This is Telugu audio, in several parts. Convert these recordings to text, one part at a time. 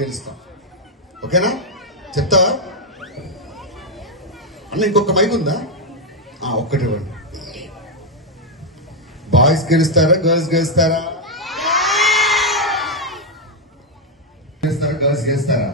గెలుస్తాం. ఓకేనా? చెప్తావా అన్న? ఇంకొక మైక్ ఉందా? ఒక్కటి ఇవ్వండి. బాయ్స్ గెలుస్తారా గర్ల్స్ గెలుస్తారా? గర్ల్స్ గెలుస్తారా?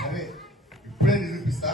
సరే, ఇప్పుడే నిరూపిస్తా.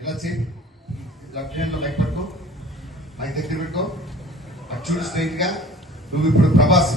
ఇలా చేయి, లెఫ్ట్ హ్యాండ్ లో మైక్ పట్టుకో, మైక్ దగ్గర పెట్టుకో, అటు చూడు స్ట్రైట్ గా. నువ్వు ఇప్పుడు ప్రభాస్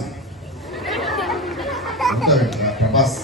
ప్రభాస్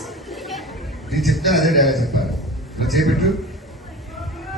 నేను చెప్తాను, అదే డైలాగ్ చెప్పారు. ఇలా చేపెట్టు.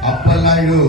అప్పలనాయుడు.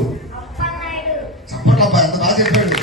చప్పట్లబ్బా, ఎంత బాగా చెప్పాడు.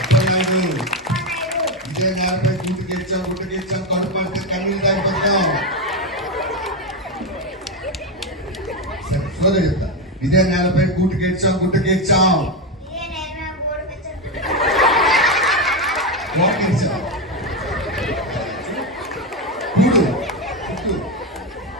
అప్పలనాయుడు. ఇదే నేలపై గుట్టుకెచ్చాం కడుపు పడితే కన్నీళ్ళు దాగిపోతాం. సరే, సోదరు చెప్తా. ఇదే నేలపై గుట్టుకెచ్చాం కూడు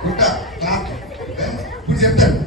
గుట్ట నాకు ఇప్పుడు చెప్తాను.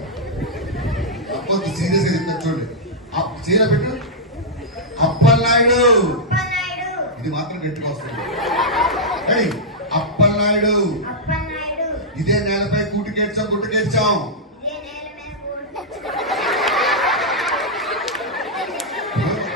అప్పొద్దు సీరియస్ గా చెప్తాను, చూడండి. చీర పెట్టు. అప్పలనాయుడు. ఇది మాత్రం గట్టిగా వస్తుంది. అప్పలనాయుడు. ఇదే నేలపై గుట్టుకేడ్చాం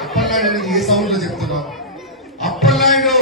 అప్పలనాయుడు అనేది ఏ సౌండ్ లో చెప్తున్నావు? అప్పలనాయుడు.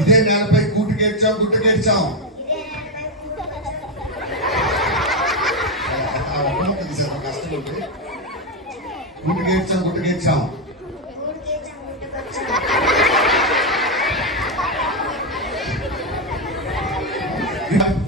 ఇదే నేలపై గుట్టుకేడ్చాం కష్టం ఉంటుంది. గుట్టుకేడ్చాం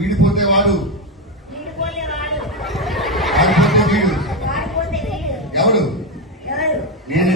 విడిపోతే వాడు, వాడిపోతే వీడు. ఎవడు? నేనే.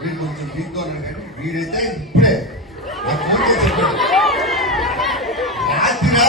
వీడు కొంచెం వీక్గా ఉన్నాడు, కానీ వీడైతే ఇప్పుడే నాకు ఫోన్ చేసి చెప్పాడు. రాత్రిగా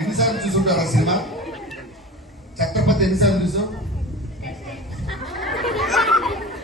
ఎన్నిసార్లు చూసుంటారు ఆ సినిమా? ఛత్రపతి ఎన్నిసార్లు చూసాం?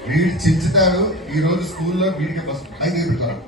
వీడు చించుతాడు. ఈ రోజు స్కూల్లో వీడికి ఫస్ట్ పైకి పెట్టుకోరు.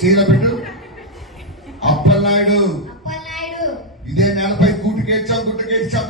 చీర పెట్టు. అప్పలనాయుడు. ఇదే నేలపై గుట్టుకేడ్చాం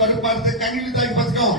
కడుపు పడితే కన్నీళ్ళు దాగి బతకం.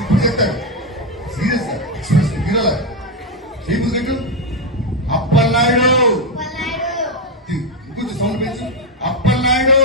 ఇప్పుడు చెప్తాడు సీరియస్ గా, ఎక్స్ప్రెషన్ హీరోలా. చేపు కట్టు. అప్పలనాయుడు. ఇంకొంచెం సౌండ్ పెంచు. అప్పలనాయుడు.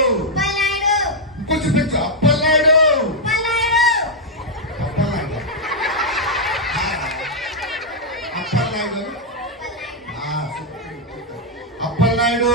ఇంకొంచెం పెంచు. అప్పలనాయుడు. అప్పలనాయుడు.